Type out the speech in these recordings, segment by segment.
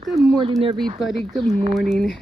Good morning, everybody. Good morning.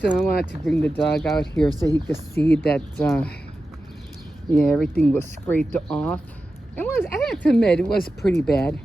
So I wanted to bring the dog out here so he could see that, everything was scraped off. I have to admit, it was pretty bad,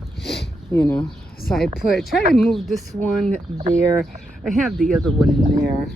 So I try to move this one there. I have the other one in there.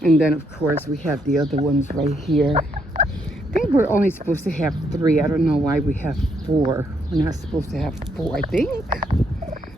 And then, of course, we have the other ones right here. I think we're only supposed to have 3. I don't know why we have 4. We're not supposed to have 4, I think.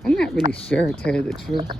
I'm not really sure, to tell you the truth.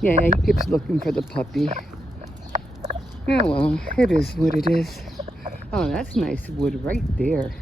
Yeah, he keeps looking for the puppy. Oh, well, it is what it is. Oh, that's nice wood right there.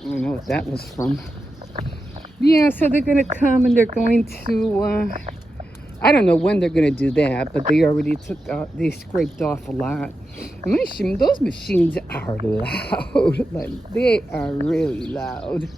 I don't know what that was from. Yeah, so they're going to come and they're going to, I don't know when they're going to do that, but they already they scraped off a lot. And those machines are loud. Like, they are really loud.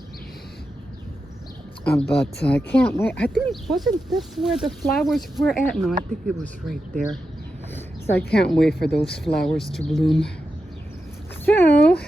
But I can't wait. I think, wasn't this where the flowers were at? No, I think it was right there. So I can't wait for those flowers to bloom. So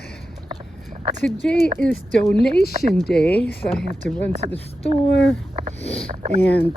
today is donation day. So I have to run to the store and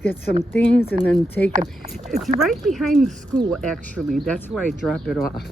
get some things and then take them. It's right behind the school, actually. That's where I drop it off.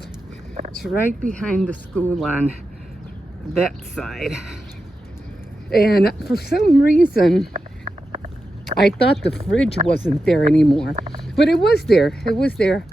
It's right behind the school on that side. And for some reason, I thought the fridge wasn't there anymore. But it was there. It was there.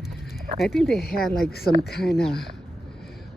I think they had like some kind of,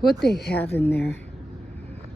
what they have in there?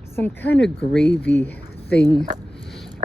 Some kind of gravy thing.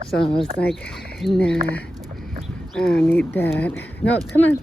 So I was like, nah, I don't need that. No, come on.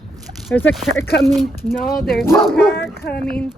There's a car coming. No, there's a car coming.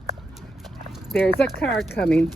There's a car coming.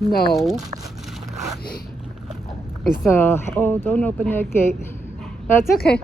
No. So, oh, don't open that gate. That's okay.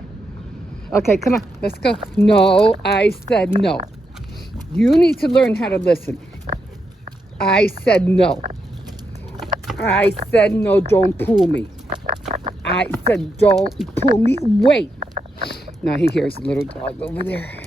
Okay, come on, let's go. No, I said no. You need to learn how to listen. I said no. I said no, don't pull me. I said don't pull me. Wait. Now he hears a little dog over there.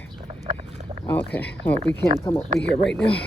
Okay, oh, we can't come over here right now.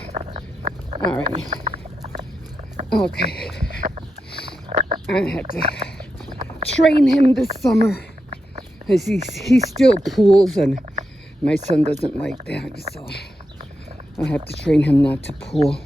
All right. Okay. I have to train him this summer because he still pulls and my son doesn't like that, so I have to train him not to pull.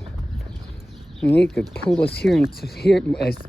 And he could pull us here into here,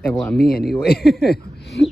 well, me anyway.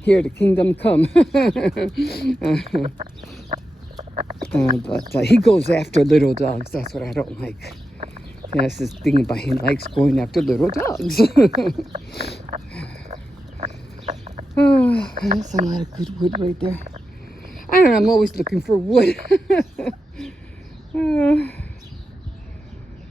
Here the kingdom come. But he goes after little dogs. That's what I don't like. That's this thing about he likes going after little dogs. Oh, there's a lot of good wood right there. I don't know, I'm always looking for wood. No,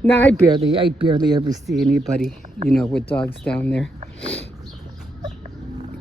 I barely ever see anybody, with dogs down there.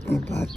But,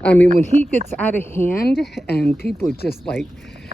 when he gets out of hand and people just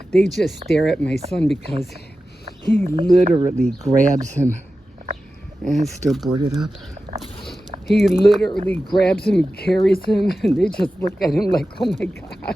they just stare at my son because he literally grabs him. And it's still boarded up. He literally grabs him and carries him, and they just look at him like, oh my God.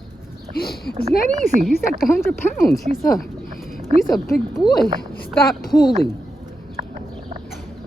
It's not easy. He's like 100 pounds. He's a big boy. Stop pulling.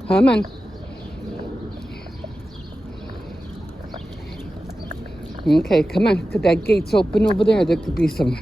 Come on. Okay, come on. That gate's open over there. There could be some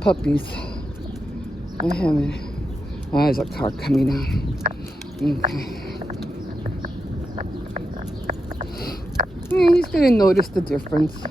puppies. I haven't. Oh, there's a car coming out. Okay. Yeah, he's gonna notice the difference.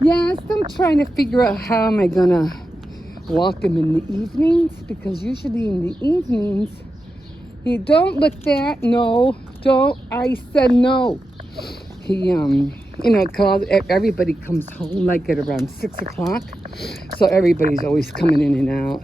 Yes, I'm trying to figure out how am I gonna walk him in the evenings, because usually in the evenings, he don't look that. No, don't. I said no. He, everybody comes home like at around 6 o'clock, so everybody's always coming in and out.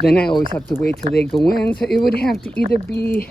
Then I always have to wait till they go in, so it would have to either be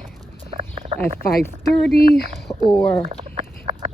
at 5:30 or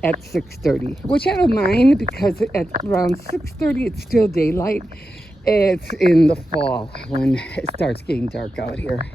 at 6:30, which I don't mind because at around 6:30 it's still daylight. It's in the fall when it starts getting dark out here.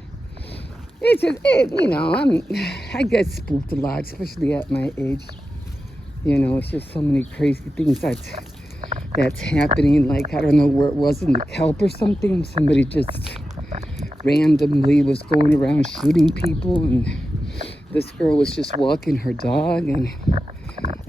It's just, I get spooked a lot, especially at my age. It's just so many crazy things that's happening. Like, I don't know where it was, in the kelp or something. Somebody just randomly was going around shooting people, and this girl was just walking her dog, and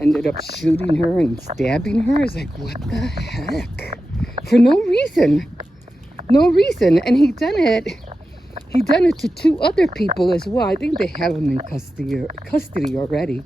ended up shooting her and stabbing her. It's like, what the heck? For no reason. No reason. And he done it to 2 other people as well. I think they have him in custody already.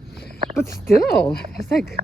But still, it's like,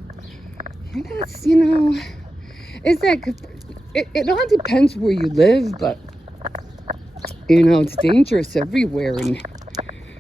that's, it's like, it all depends where you live, but, it's dangerous everywhere. And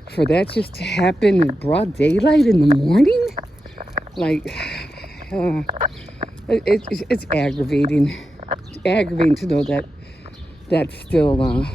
for that just to happen in broad daylight in the morning, like, it's aggravating. It's aggravating to know that's still,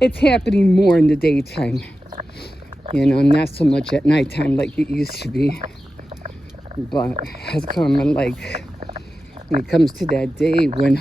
it's happening more in the daytime, not so much at nighttime like it used to be. But it's coming, like, when it comes to that day when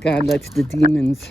God lets the demons,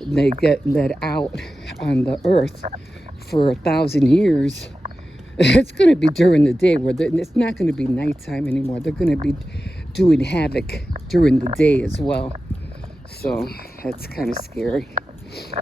they get let out on the earth for 1,000 years. It's going to be during the day where it's not going to be nighttime anymore. They're going to be doing havoc during the day as well. So that's kind of scary.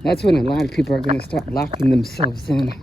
That's when a lot of people are going to start locking themselves in.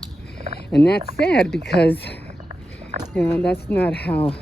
And that's sad because, that's not how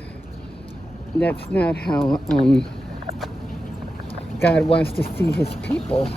God wants to see his people.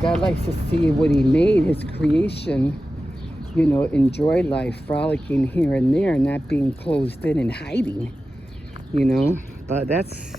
God likes to see what he made, his creation, enjoy life, frolicking here and there, not being closed in and hiding, But that's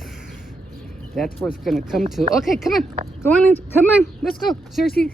where it's going to come to. Okay, come on. Go on in. Come on. Let's go. Cersei,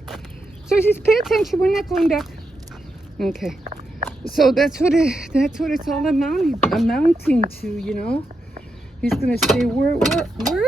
pay attention. We're not going back. Okay. So that's what it's all amounting to, He's going to say, where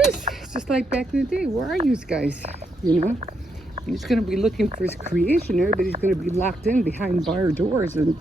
is, it's just like back in the day, where are you guys, He's going to be looking for his creation. Everybody's going to be locked in behind barred doors and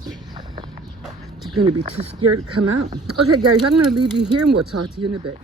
they're going to be too scared to come out. Okay, guys, I'm going to leave you here and we'll talk to you in a bit.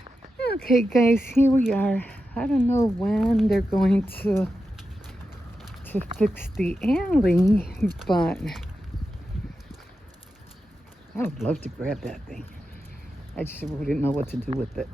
Okay, guys, here we are. I don't know when they're going to fix the alley, but I would love to grab that thing. I just wouldn't know what to do with it.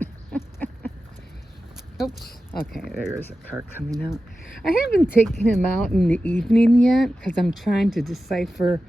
Oops. Okay, there's a car coming out. I haven't taken him out in the evening yet because I'm trying to decipher,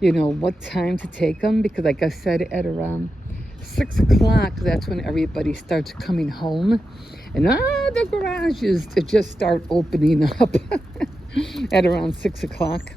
what time to take him. Because like I said, at around 6 o'clock, that's when everybody starts coming home. And the garages just start opening up at around 6 o'clock.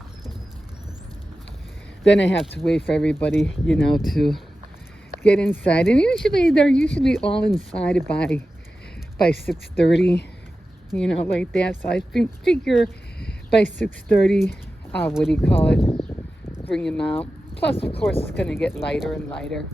Then I have to wait for everybody, to get inside. And they're all inside by 6:30, like that. So I figure by 6:30, bring him out. Plus, of course, it's going to get lighter and lighter.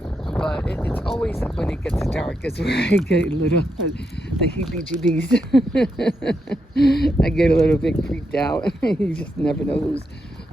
But it's always when it gets dark is where I get the heebie-jeebies. I get a little bit creeped out. You just never know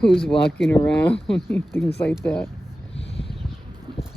who's walking around, things like that.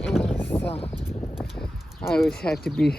So I always have to be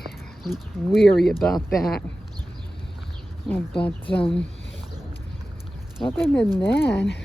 weary about that. But other than that,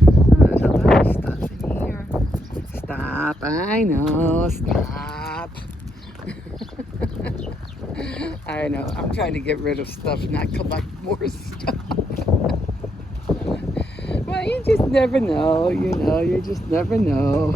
there's a lot of stuff in here. Stop, I know, stop. I know, I'm trying to get rid of stuff, not collect more stuff. Well, you just never know, you just never know.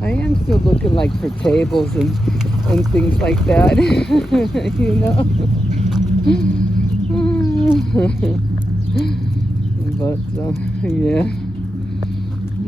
I am still looking like for tables and things like that, But, yeah.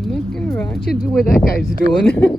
Looking around, you do what that guy's doing.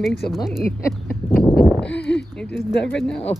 Make some money. You just never know.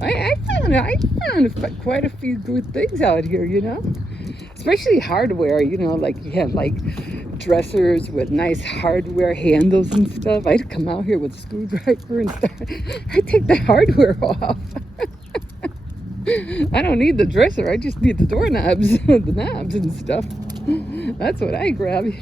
I found quite a few good things out here, especially hardware, like you have like dressers with nice hardware handles and stuff. I'd come out here with a screwdriver and stuff. I take the hardware off. I don't need the dresser, I just need the doorknobs, the knobs and stuff. That's what I grab.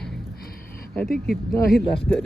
I think he left it.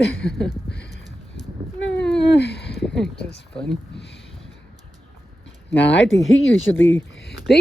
Just funny. No, I think they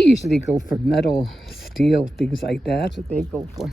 usually go for metal, steel, things like that. That's what they go for.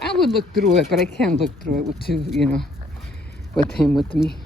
I would look through it, but I can't look through it with with him with me.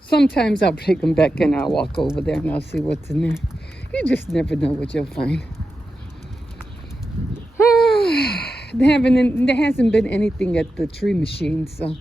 Sometimes I'll take him back in, I'll walk over there and I'll see what's in there. You just never know what you'll find. there hasn't been anything at the tree machine, so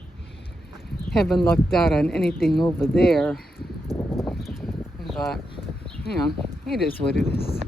haven't lucked out on anything over there. But, you know, it is what it is.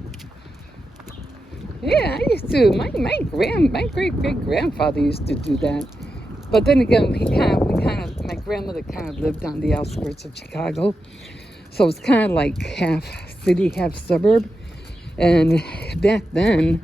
Yeah, I used to. My great-great-grandfather used to do that. But then again, my grandmother kind of lived on the outskirts of Chicago. So it's kind of like half city, half suburb. And back then,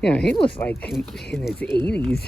you know, he was like in his 80s,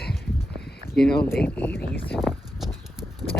you know, late 80s.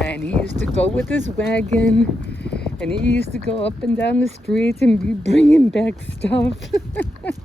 And he used to go with his wagon, and he used to go up and down the streets and be bringing back stuff.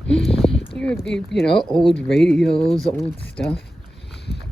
He would be, you know, old radios, old stuff,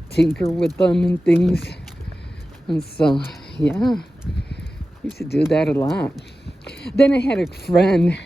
tinker with them and things. And so, yeah, he used to do that a lot. Then I had a friend,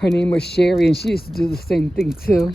her name was Sherry, and she used to do the same thing too.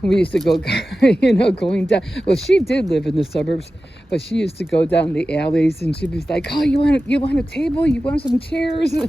We used to go, you know, going down. Well, she did live in the suburbs, but she used to go down the alleys, and she'd be like, "Oh, you want a table? You want some chairs?" Yeah,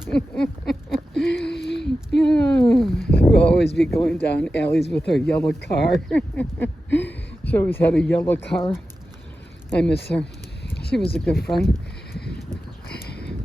she would always be going down alleys with her yellow car. She always had a yellow car. I miss her. She was a good friend.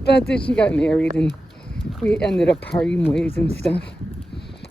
But then she got married, and we ended up parting ways and stuff.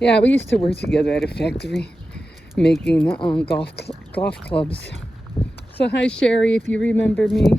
Yeah, we used to work together at a factory, making golf clubs. So hi Sherry, if you remember me,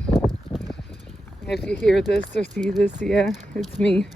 if you hear this or see this, yeah, it's me.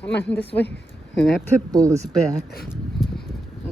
Come on this way. And that pit bull is back.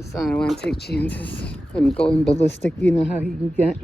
So I don't want to take chances. I'm going ballistic. You know how he can get.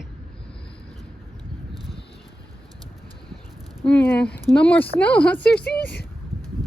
Yeah, no more snow, huh, Circes?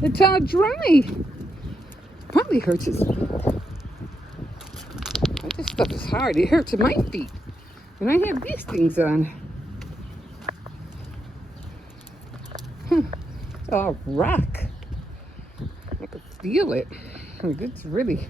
It's all dry. Probably hurts his feet. This stuff is hard. It hurts my feet. And I have these things on. It's all rock. I can feel it. Like, it's really,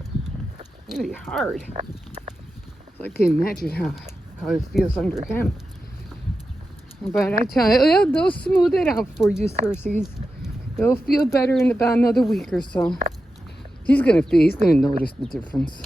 really hard. So I can imagine how it feels under him. But I tell you, they'll smooth it out for you, Circes. It'll feel better in about another week or so. He's gonna notice the difference.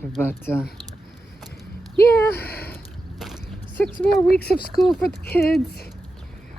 But yeah, 6 more weeks of school for the kids,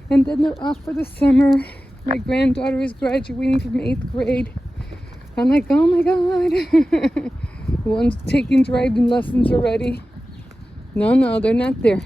and then they're off for the summer. My granddaughter is graduating from 8th grade. I'm like, oh my God. One's taking driving lessons already. No, they're not there.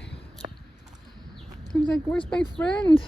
I was like, where's my friend?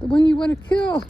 The one you want to kill.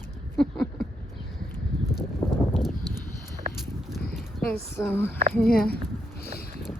And so, yeah.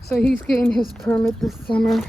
So he's getting his permit this summer.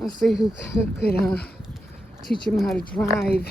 I'll see who could teach him how to drive.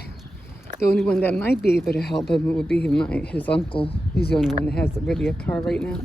The only one that might be able to help him would be his uncle. He's the only one that has really a car right now.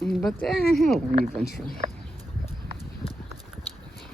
But he'll learn eventually.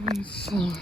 And so,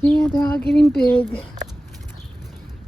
yeah, they're all getting big.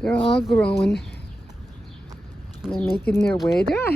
They're all growing. They're making their way. They all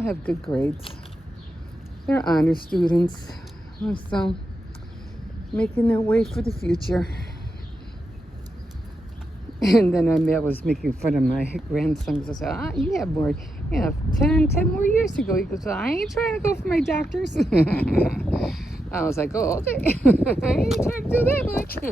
have good grades. They're honor students. So, making their way for the future. And then I was making fun of my grandson because I said, you have more, 10 more years to go. He goes, I ain't trying to go for my doctors. I was like, oh, okay. I ain't trying to do that much. I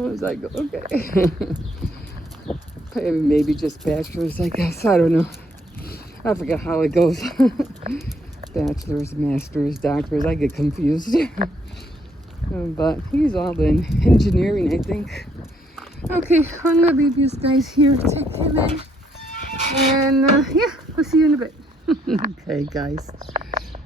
was like, okay. Maybe just bachelor's, I guess. I don't know. I forget how it goes. Bachelor's, master's, doctors. I get confused. But he's all in engineering, I think. Okay, I'm going to leave you guys here. Take him in. And, yeah, we'll see you in a bit. Okay, guys.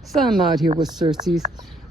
So I'm out here with Circes.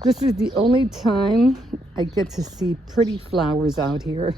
This is the only time I get to see pretty flowers out here.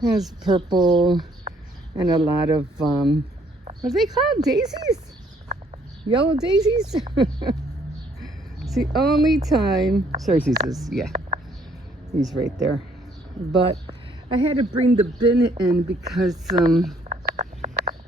There's purple and a lot of, what do they call them? Daisies? Yellow daisies? It's the only time. Circes is, yeah, he's right there. But I had to bring the bin in because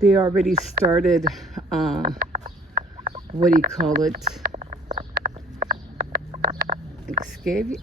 they already started, what do you call it?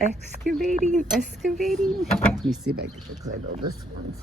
Excavating? Let me see if I can declare all this one.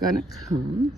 gonna come.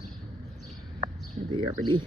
They already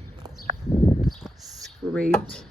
scraped.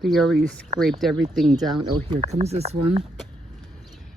They already scraped everything down. Oh, here comes this one.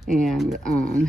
And oh,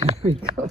there he goes.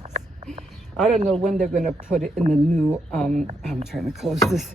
I don't know when they're gonna put it in the new. I'm trying to close this.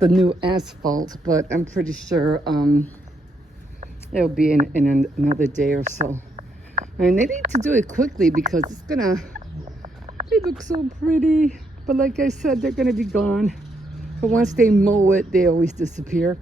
The new asphalt, but I'm pretty sure it'll be in another day or so. And they need to do it quickly because it's gonna. They look so pretty, but like I said, they're gonna be gone. But once they mow it, they always disappear.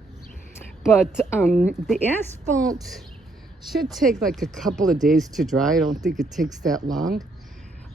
But the asphalt should take like a couple of days to dry. I don't think it takes that long.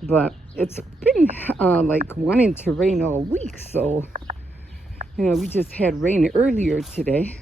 But it's been like wanting to rain all week, so you know, we just had rain earlier today.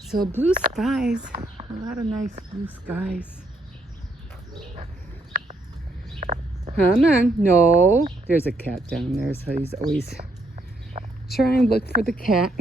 So blue skies, a lot of nice blue skies. Come on, no, there's a cat down there, so he's always trying to look for the cat.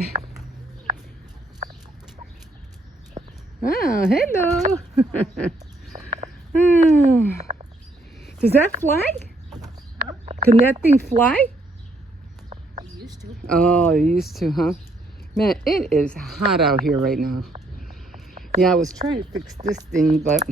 Oh, hello. Oh. Does that fly? Huh? Can that thing fly? It used to. Oh, it used to, huh? Man, it is hot out here right now. Yeah, I was trying to fix this thing, but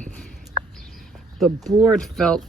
the board fell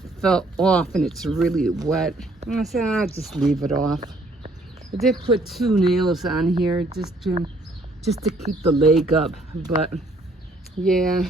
off and it's really wet. And I said, I'll just leave it off. I did put 2 nails on here just to keep the leg up, but yeah.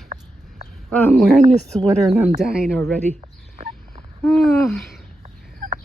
I'm wearing this sweater and I'm dying already. Oh.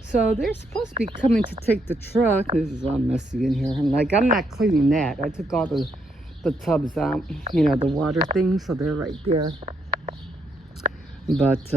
So they're supposed to be coming to take the truck. This is all messy in here. I'm like, I'm not cleaning that. I took all the tubs out, you know, the water things, so they're right there. But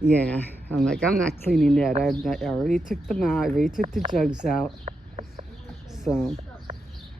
yeah, I'm like, I'm not cleaning that. I already took them out. I already took the jugs out. So,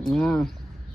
wow.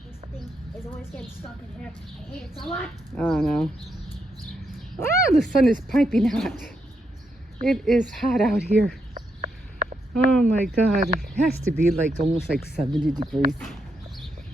This thing is always getting stuck in here. I hate it so much. Oh no. Oh, the sun is piping hot. It is hot out here. Oh my God. It has to be like almost like 70 degrees.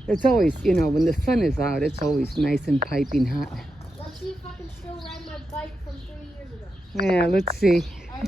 It's always, you know, when the sun is out, it's always nice and piping hot. Let's see if I can still ride my bike from 3 years ago. Yeah, let's see. I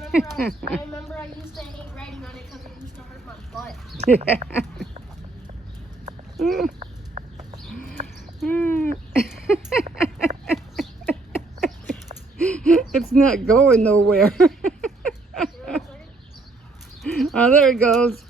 remember I used to hate riding on it because it used to hurt my butt. Yeah. It's not going nowhere. Oh, there it goes.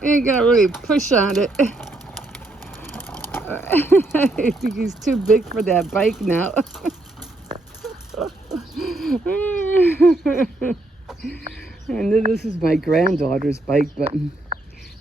You gotta really push on it. I think he's too big for that bike now. And then this is my granddaughter's bike, but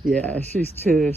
yeah, she's too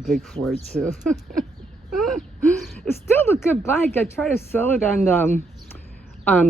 big for it too. It's still a good bike. I try to sell it on the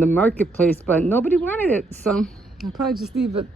marketplace, but nobody wanted it, so I'll probably just leave it.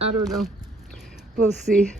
I don't know. We'll see.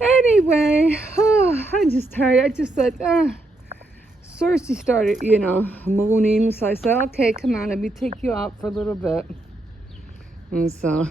Anyway, I'm just tired. I just said, Cersei started, you know, moaning, so I said, okay, come on, let me take you out for a little bit. And so,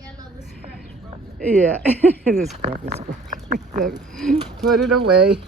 Yeah, no, this crap is broken. yeah, this crap is broken. Put it away.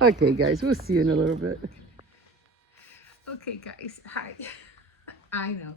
Okay, guys, we'll see you in a little bit. Okay, guys, hi. I know,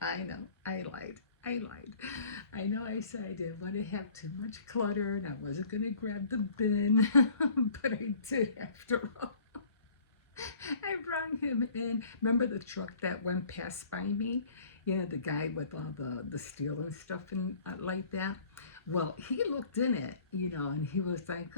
I lied. I know I said I didn't want to have too much clutter and I wasn't going to grab the bin, but I did after all. I brought him in. Remember the truck that went past by me? Yeah, the guy with all the steel and stuff and like that. Well, he looked in it, you know, and he was like,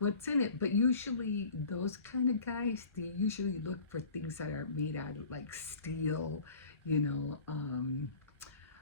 what's in it? But usually those kind of guys, they usually look for things that are made out of like steel, you know,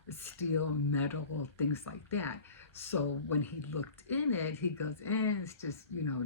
steel, metal, things like that. So when he looked in it, he goes, it's just, you know,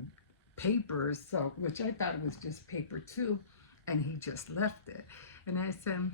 paper. So, which I thought it was just paper too. And he just left it. And I said,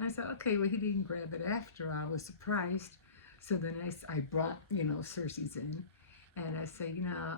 And I said, okay, well, he didn't grab it after. I was surprised. So then I brought, you know, Cersei's in. And I said, you know,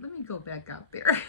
let me go back out there.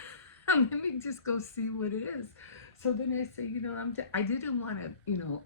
Let me just go see what it is. So then I said, you know, I didn't want to, you know,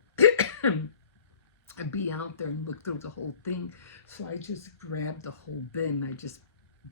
be out there and look through the whole thing. So I just grabbed the whole bin. I just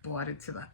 brought it to the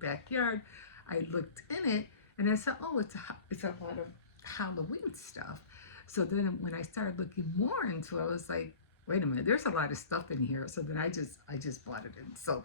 backyard. I looked in it And I said, oh, it's a lot of Halloween stuff. So then when I started looking more into it, I was like, wait a minute, there's a lot of stuff in here. So then I just bought it in. So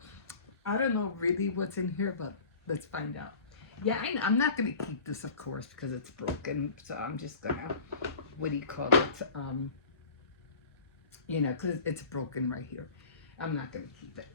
I don't know really what's in here, but let's find out. Yeah, I'm not gonna keep this, of course, because it's broken. So I'm just gonna, what do you call it? Because it's broken right here. I'm not gonna keep it.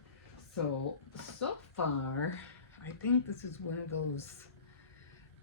So far, I think this is one of those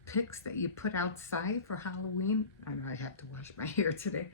picks that you put outside for Halloween. I know I have to wash my hair today.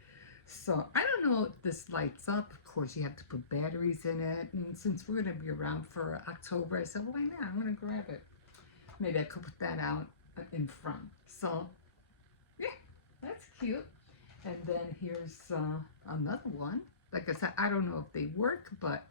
So I don't know if this lights up. Of course, you have to put batteries in it. And since we're going to be around for October, I said, why not? I'm going to grab it. Maybe I could put that out in front. So, yeah, that's cute. And then here's another one. Like I said, I don't know if they work, but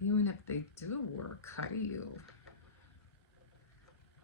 even if they do work, how do you?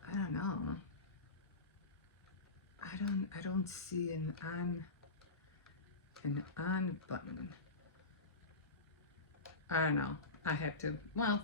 I don't know. I don't see an on button. I don't know. I have to, well,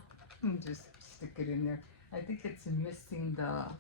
just stick it in there. I think it's missing the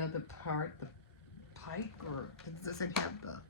other part, the pike, or does it have the,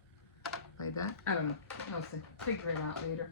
like that? I don't know. I'll figure it out later.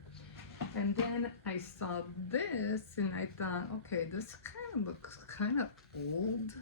And then I saw this and I thought, okay, this kind of looks kind of old,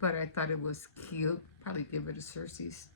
but I thought it was cute. Probably give it a Cersei's.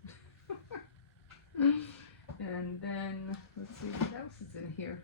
And then let's see what else is in here.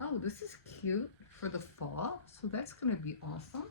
Oh, this is cute for the fall, so that's gonna be awesome.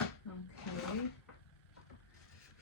Okay,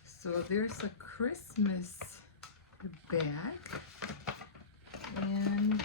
so there's a Christmas bag and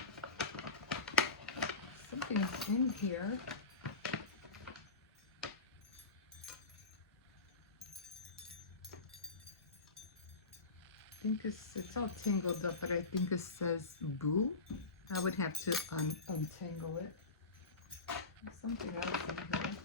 something's in here. I think it's all tangled up, but I think it says boo. I would have to untangle it. There's something else in here.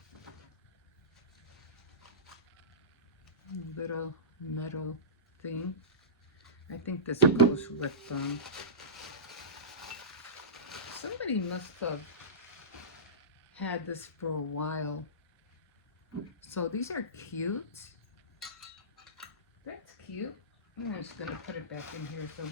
Little metal thing. I think this goes with somebody must have had this for a while. So these are cute. That's cute. I'm just gonna put it back in here so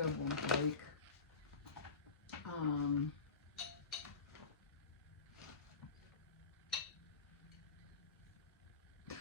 it won't break.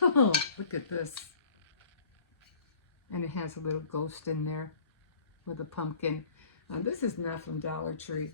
Oh, look at this. And it has a little ghost in there with a pumpkin. This is not from Dollar Tree.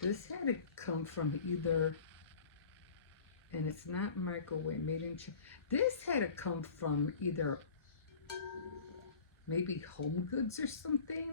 This had to come from either, and it's not microwave, made in China. This had to come from either maybe Home Goods or something.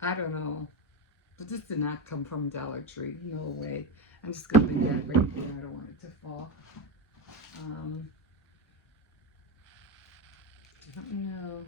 I don't know. But this did not come from Dollar Tree. No way. I'm just going to leave that right there. I don't want it to fall. I don't know.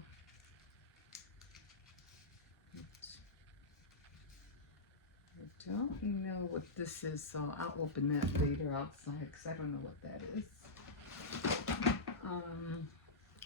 I don't know what this is, so I'll open that later outside because I don't know what that is.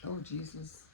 Oh, Jesus.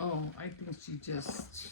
Oh, I think she just...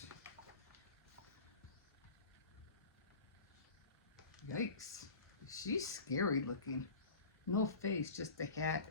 Yikes. She's scary looking. No face, just the hat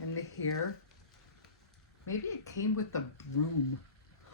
and the hair. Maybe it came with a broom.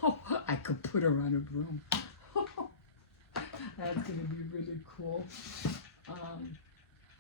Oh, I could put her on a broom. That's going to be really cool.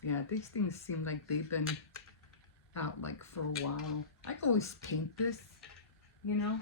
Yeah, these things seem like they've been out like for a while. I can always paint this, you know.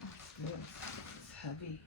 What's this? It's heavy.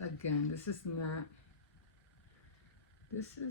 Again, this is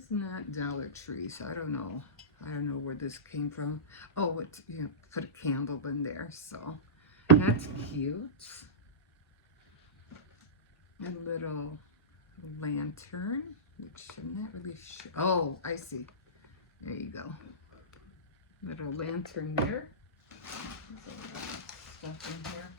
not Dollar Tree, so I don't know. I don't know where this came from. Oh, it's, you know, put a candle in there, so that's cute. A little lantern, which I'm not really sure. Oh, I see. There you go. Little lantern there. There's a lot of stuff in here.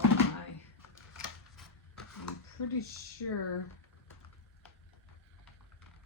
Oh my. I'm pretty sure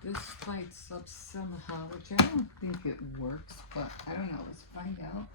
this lights up somehow, which I don't think it works, but I don't know. Let's find out.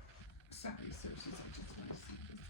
Sorry, searches. I just want to see if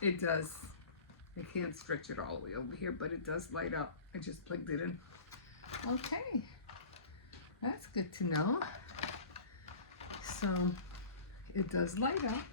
it works. It does. I can't stretch it all the way over here, but it does light up. I just plugged it in. Okay. That's good to know. So, it does light up.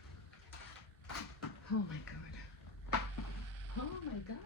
Oh my God. Oh my God.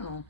Oh.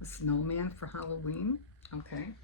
A snowman for Halloween. Okay.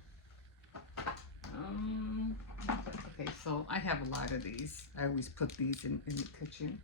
Okay, so I have a lot of these. I always put these in the kitchen.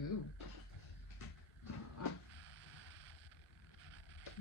Ooh.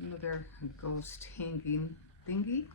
Another ghost hanging thingy.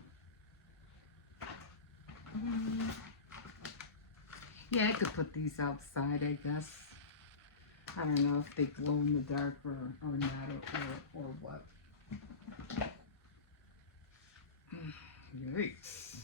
Yeah, I could put these outside, I guess. I don't know if they glow in the dark or not or what. Yikes.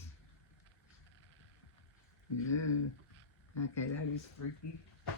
Yeah. Okay, that is freaky. I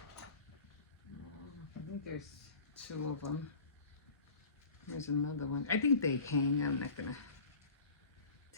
think there's 2 of them. There's another one. I think they hang. I'm not gonna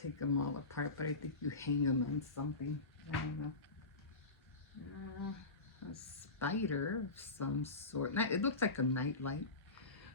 take them all apart, but I think you hang them on something. I don't know. A spider of some sort. It looks like a nightlight.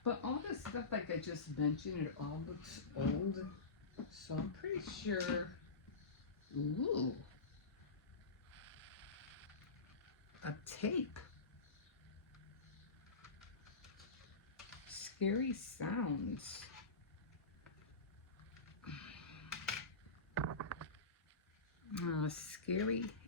But all this stuff, like I just mentioned, it all looks old. So I'm pretty sure. Ooh. A tape. Scary sounds.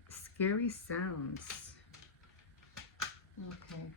Scary sounds. Okay.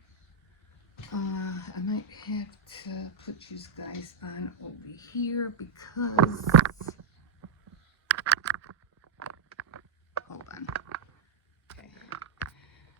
I might have to put you guys on over here because. Hold on. Okay.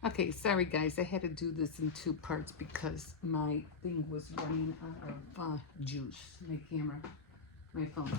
Okay, sorry guys. I had to do this in 2 parts because my thing was running out of juice. My camera, my phone.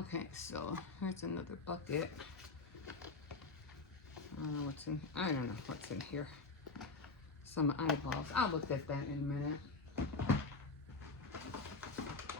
Okay, so here's another bucket. I don't know what's in here. Some eyeballs. I'll look at that in a minute.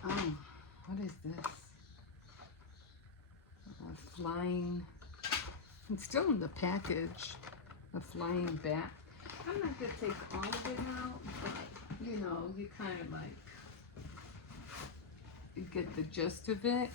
Oh, what is this? A flying. It's still in the package. A flying bat. I'm not gonna take all of it out, but you know, you kind of like you get the gist of it.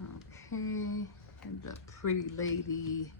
Okay, and the pretty lady,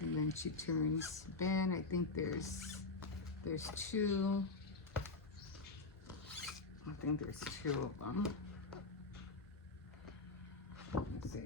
and then she turns bad. I think there's 2. I think there's 2 of them. Let's see.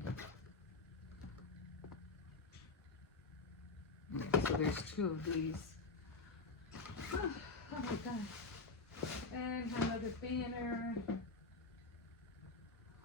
Okay, so there's 2 of these. Oh my God. And another banner.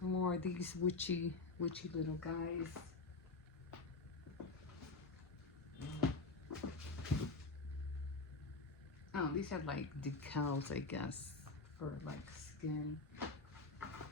More of these witchy little guys. Oh, these are like decals, I guess, for like skin.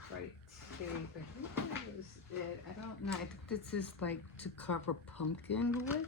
Right tape. I think that was it. I don't know. I think this is like to cover pumpkin with.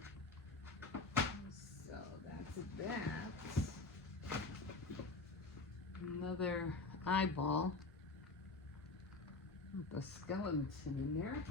So that's that. Another eyeball with a skeleton in there.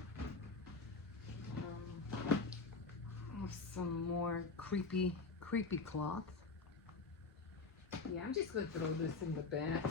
Some more creepy cloth. Yeah, I'm just gonna throw this in the back.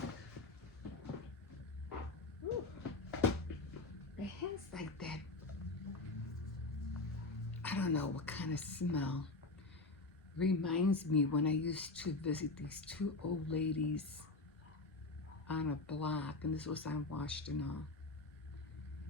Ooh. It has like that, I don't know what kind of smell. Reminds me when I used to visit these 2 old ladies on a block, and this was on Washtenaw.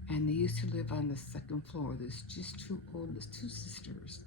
And they used to live on the 2nd floor. There's just 2 sisters.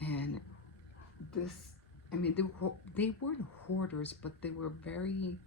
And this, I mean, they weren't hoarders, but they were very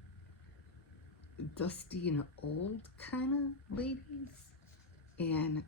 dusty and old kind of ladies. And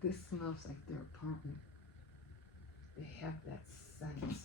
this smells like their apartment. They have that scent.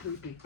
Creepy.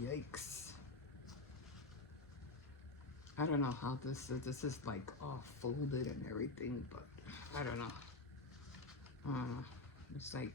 Yikes. I don't know how this is. This is like all folded and everything, but I don't know. There's like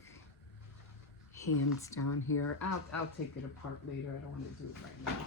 hands down here. I'll take it apart later. I don't want to do it right now.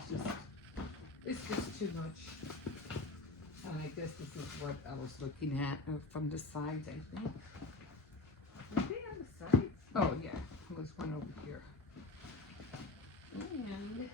It's just too much. And I guess this is what I was looking at from the sides, I think. Were they on the sides? Oh yeah, there was one over here. And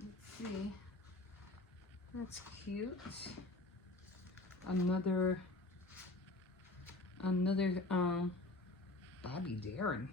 let's see. That's cute. Another Bobby Darin.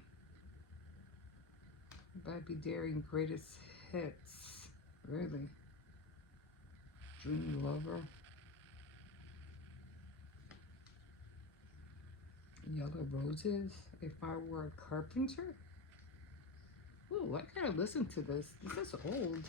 Bobby Darin greatest hits. Really. Dream Lover. Yellow Roses. If I Were a Carpenter. Ooh, I gotta listen to this. This is old.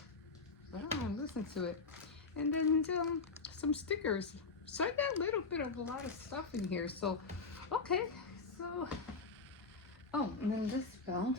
I don't want to listen to it. And then some stickers. So I got a little bit of a lot of stuff in here. So, okay. So, oh, and then this fell.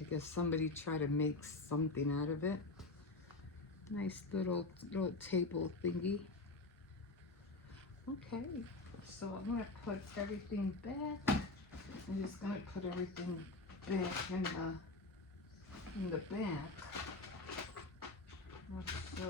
I guess somebody tried to make something out of it. Nice little table thingy. Okay. So I'm going to put everything back. I'm just going to put everything back in the back. So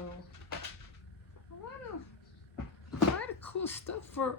a lot of cool stuff for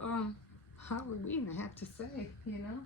Halloween, I have to say, you know.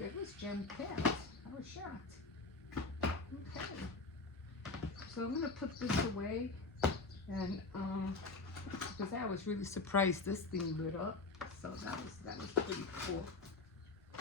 It was jam-packed. I was shocked. Okay. So I'm gonna put this away, and because I was really surprised this thing lit up. So that was pretty cool.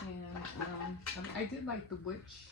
And I did like the witch.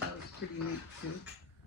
That was pretty neat too.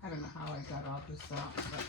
I don't know how I got all this out, but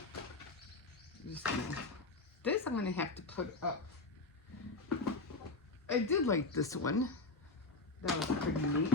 this I'm gonna have to put up. I did like this one. That was pretty neat.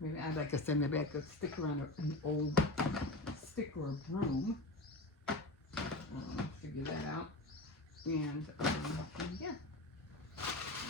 Maybe, like I said, maybe I could stick around an old stick or a broom. Figure that out. And yeah.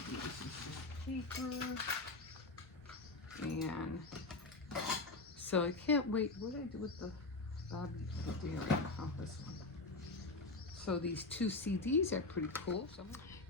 This is just paper. And so I can't wait. What did I do with the Bobby Darin? Oh, this one. So these 2 CDs are pretty cool. So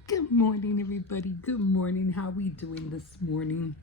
good morning, everybody. Good morning. How we doing this morning?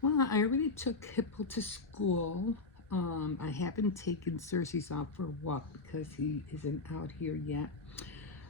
Well, I already took Hippo to school. I haven't taken Cersei's off for a walk because he isn't out here yet.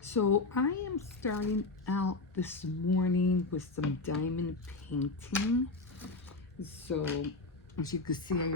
So I am starting out this morning with some diamond painting. So as you can see, I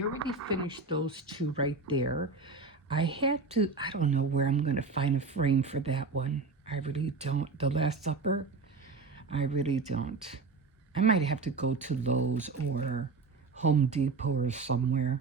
already finished those 2 right there. I don't know where I'm going to find a frame for that one. I really don't. The Last Supper, I really don't. I might have to go to Lowe's or Home Depot or somewhere,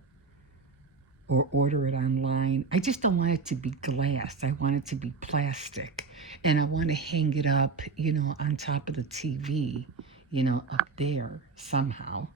or order it online. I just don't want it to be glass. I want it to be plastic. And I want to hang it up, you know, on top of the TV, you know, up there somehow.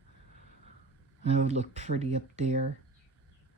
It would look pretty up there.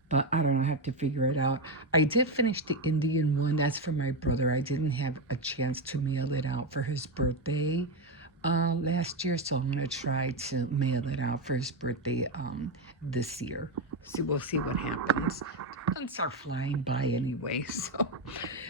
But I don't know, I have to figure it out. I did finish the Indian one. That's for my brother. I didn't have a chance to mail it out for his birthday last year, so I'm going to try to mail it out for his birthday this year. So we'll see what happens. Months are flying by anyway. So,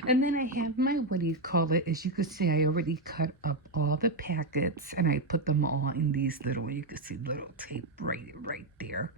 and then I have my, what do you call it? As you can see, I already cut up all the packets, and I put them all in these little, you can see little tape right there.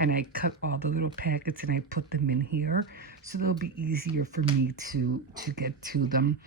And I cut all the little packets and I put them in here, so they'll be easier for me to get to them.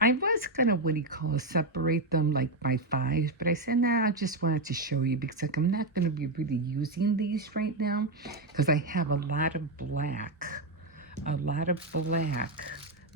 I was gonna, what do you call it, separate them like by 5, but I said, nah, I just wanted to show you because like I'm not gonna be really using these right now because I have a lot of black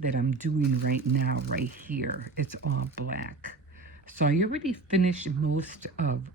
that I'm doing right now right here. It's all black. So I already finished most of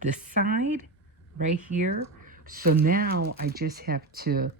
this side right here. So now I just have to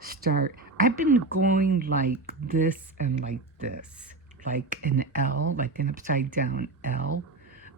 start. I've been going like this and like this, like an L, like an upside down L.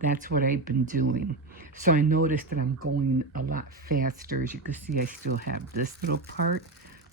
That's what I've been doing. So I noticed that I'm going a lot faster. As you can see, I still have this little part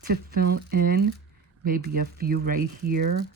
to fill in. Maybe a few right here,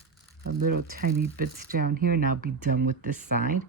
a little tiny bits down here, and I'll be done with this side.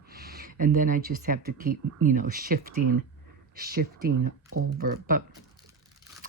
And then I just have to keep, you know, shifting over. But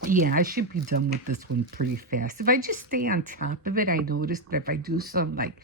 yeah, I should be done with this one pretty fast. If I just stay on top of it, I noticed that if I do some like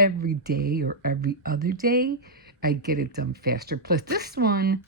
every day or every other day, I get it done faster. Plus this one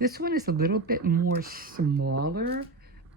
is a little bit more smaller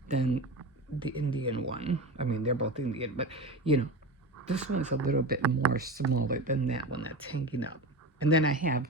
than the Indian one. I mean, they're both Indian, but you know, this one is a little bit more smaller than that one that's hanging up. And then I have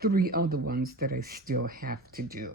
3 other ones that I still have to do.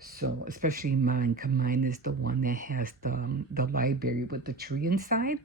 So especially mine, cause mine is the one that has the library with the tree inside.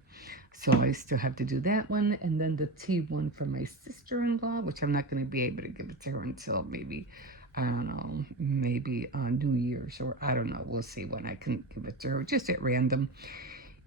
So I still have to do that one, and then the tea one for my sister-in-law, which I'm not going to be able to give it to her until maybe, I don't know, maybe New Year's, or I don't know. We'll see when I can give it to her, just at random.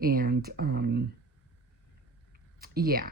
And yeah,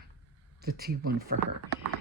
the tea one for her.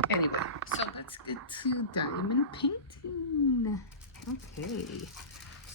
Anyway, so let's get to diamond painting. Okay,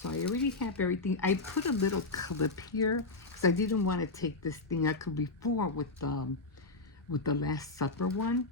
so I already have everything. I put a little clip here because I didn't want to take this thing. I could before with the Last Supper one,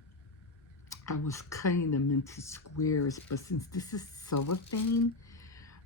I was cutting them into squares, but since this is cellophane,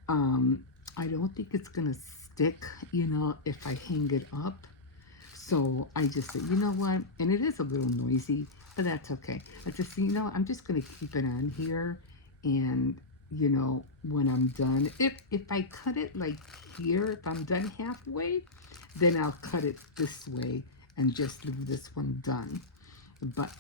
I don't think it's gonna stick, you know, if I hang it up. So I just said, you know what? And it is a little noisy, but that's okay. I just said, you know, I'm just going to keep it on here. And, you know, when I'm done, if I cut it like here, if I'm done halfway, then I'll cut it this way and just leave this one done.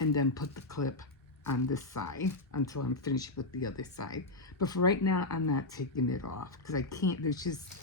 And then put the clip on this side until I'm finished with the other side. But for right now, I'm not taking it off because I can't. There's just,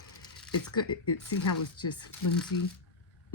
it's good. See how it's just flimsy?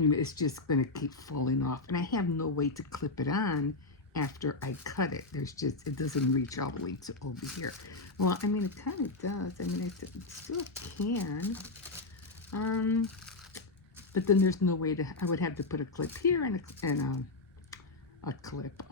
It's just going to keep falling off. And I have no way to clip it on after I cut it. It doesn't reach all the way to over here. Well, I mean, it kind of does. I mean, it still can. But then there's no way I would have to put a clip here and a clip.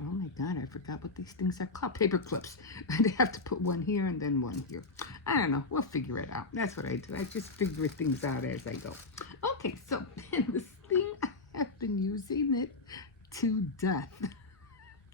Oh my God, I forgot what these things are called. Paper clips. I'd have to put one here and then one here. I don't know. We'll figure it out. That's what I do. I just figure things out as I go. Okay, so this thing, I have been using it to death.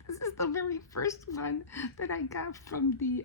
This is the very first one that I got from the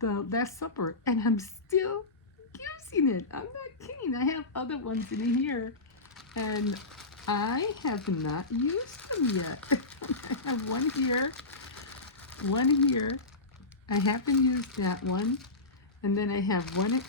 Last Supper, and I'm still using it. I'm not kidding. I have other ones in here, and I have not used them yet. I have one here. I haven't used that one. And then I have one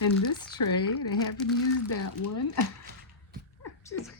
in this tray, and I haven't used that one.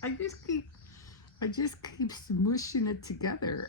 I just keep smushing it together.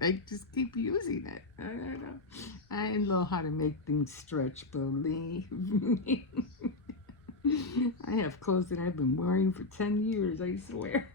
I just keep using it. I don't know. I know how to make things stretch, believe me. I have clothes that I've been wearing for 10 years, I swear.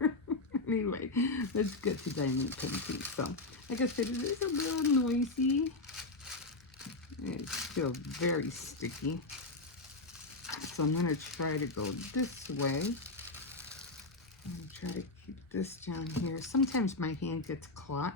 Anyway, let's get to diamond painting. So, like I said, it is a little noisy. It's still very sticky. So I'm going to try to go this way. And try to keep this down here. Sometimes my hand gets caught,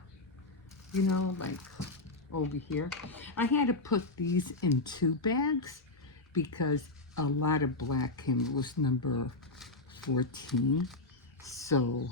you know, like over here. I had to put these in 2 bags because a lot of black came. It was number 14. So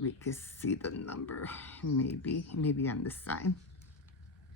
we can see the number, maybe on this side.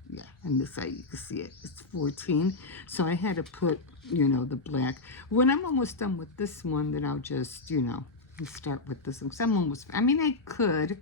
Yeah, on this side you can see it. It's 14. So I had to put, you know, the black. When I'm almost done with this one, then I'll just, you know, start with this one. I'm almost, I mean, I could,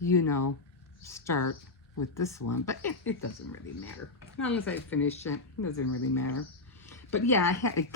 you know, start with this one, but it doesn't really matter. As long as I finish it, it doesn't really matter. But yeah, I had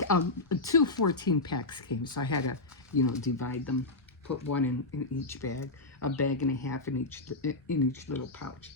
2 14 packs came, so I had to, you know, divide them. Put one in each bag, a bag and a half in each little pouch.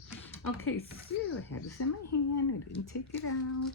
Okay, so I had this in my hand. I didn't take it out.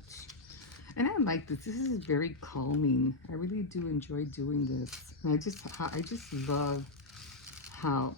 And I like this. This is very calming. I really do enjoy doing this. And I just love how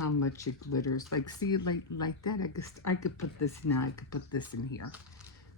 much it glitters. Like, see, like that. I could put this now. I could put this in here.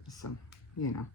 So, you know.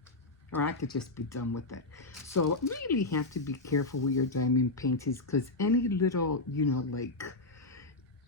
Or I could just be done with it. So really have to be careful with your diamond paintings, because any little, you know, like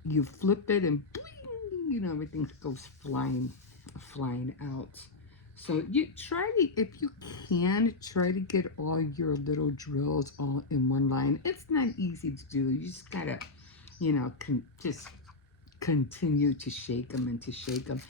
you flip it and bling, you know, everything goes flying out. So you try to, if you can, try to get all your little drills all in one line. It's not easy to do. You just gotta, you know, just continue to shake them and to shake them.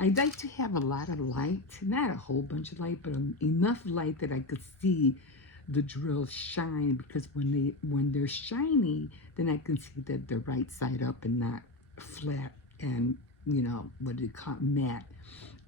I'd like to have a lot of light, not a whole bunch of light, but enough light that I could see the drills shine, because when they're shiny, then I can see that they're right side up and not flat and, what do you call it, matte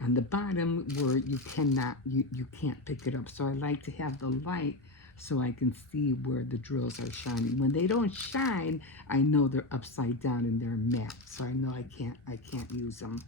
on the bottom, where you can't pick it up. So I like to have the light so I can see where the drills are shining. When they don't shine, I know they're upside down and they're matte, so I know I can't use them.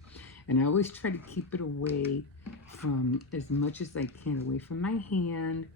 And I always try to keep it away from, as much as I can, away from my hand,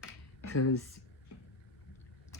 because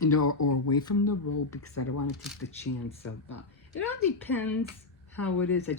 or away from the road, because I don't want to take the chance of. It all depends how it is. I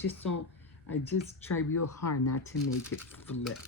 just try real hard not to make it flip.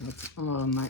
That's all my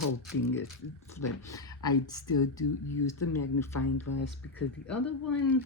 whole thing is, flip. I still do use the magnifying glass, because the other one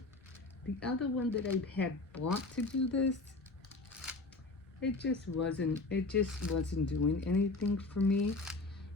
that I had bought to do this, it just wasn't doing anything for me.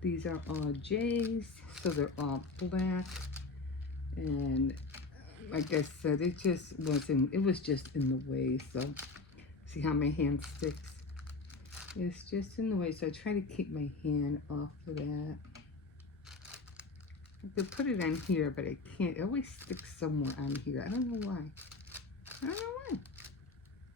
These are all J's, so they're all black, and like I said, it was just in the way. So see how my hand sticks? It's just in the way, so I try to keep my hand off of that. I could put it on here, but I can't. It always sticks somewhere on here. I don't know why.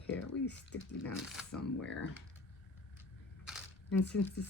Okay, always sticking out somewhere. And since there's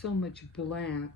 so much black,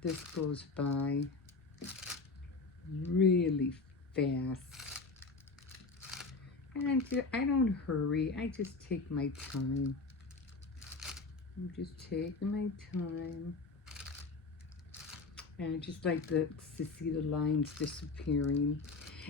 this goes by really fast. And I don't hurry. I just take my time. I'm just taking my time. And I just like to see the lines disappearing.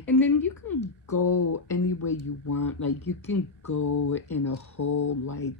And then you can go any way you want. Like, you can go in a whole, like,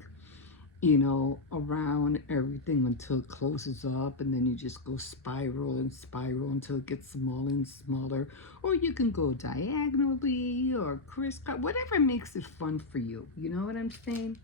around everything until it closes up, and then you just go spiral and spiral until it gets smaller and smaller. Or you can go diagonally or crisscross, whatever makes it fun for you. You know what I'm saying?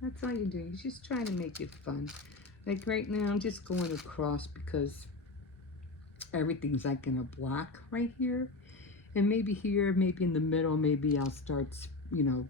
That's all you're doing. You're just trying to make it fun. Like right now, I'm just going across because everything's like in a block right here. And maybe here, maybe in the middle, maybe I'll start,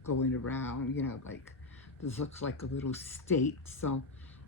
going around, like, this looks like a little state, so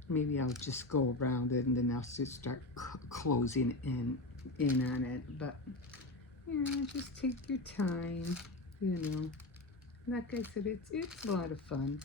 maybe I'll just go around it, and then I'll just start closing in on it. But yeah, just take your time, Like I said, it's a lot of fun.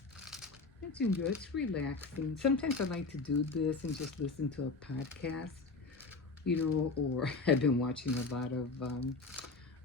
It's enjoy. It's relaxing. Sometimes I like to do this and just listen to a podcast, or I've been watching a lot of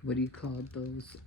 what do you call those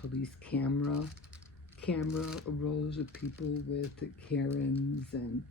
police camera rolls with people with Karens, and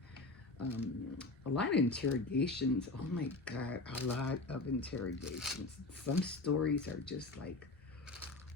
a lot of interrogations. Oh my God, a lot of interrogations. Some stories are just like,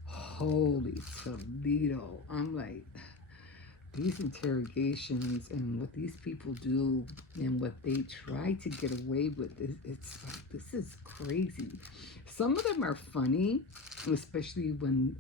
holy Toledo. I'm like, these interrogations and what these people do and what they try to get away with, it's like, this is crazy. Some of them are funny, especially when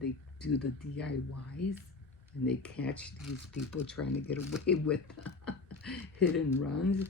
they do the DIYs and they catch these people trying to get away with hit and runs.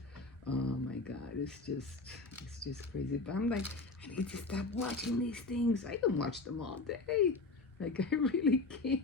Oh my God, it's just crazy. But I'm like, I need to stop watching these things. I can watch them all day. Like, I really can't.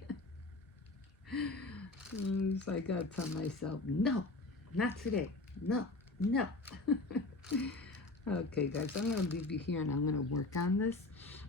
So I gotta tell myself, no, not today. No. Okay, guys, I'm gonna leave you here and I'm gonna work on this.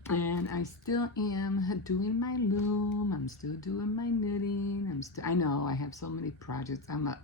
And I still am doing my loom. I'm still doing my knitting. I know I have so many projects. I'm a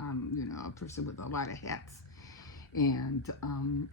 person with a lot of hats. And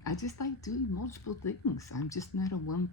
I just like doing multiple things. I'm just not a one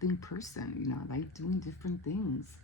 thing person. I like doing different things.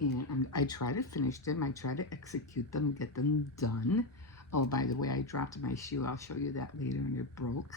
And I try to finish them. I try to execute them, get them done. Oh, by the way, I dropped my shoe. I'll show you that later, and it broke.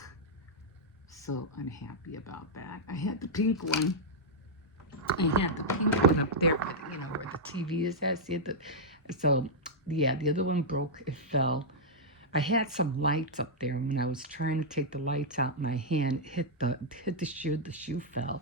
So unhappy about that. I had the pink one. Up there, where the TV is at. See it? So, yeah, the other one broke. It fell. I had some lights up there, and when I was trying to take the lights out, my hand hit the shoe. The shoe fell,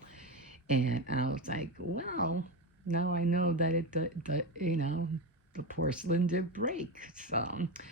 and I was like, well, now I know that the porcelain did break. So,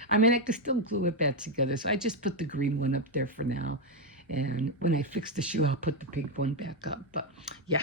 I mean, I could still glue it back together. So I just put the green one up there for now. And when I fix the shoe, I'll put the pink one back up. But yeah,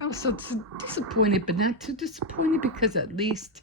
I was so disappointed, but not too disappointed, because at least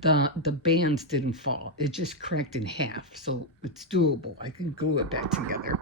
the bands didn't fall. It just cracked in half, so it's doable. I can glue it back together.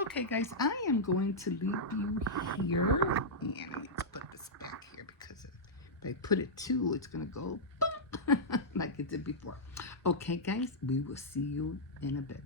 Okay, guys, I am going to leave you here, and let me put this back here because if I put it too, it's gonna go boom, like it did before. Okay, guys, we will see you in a bit.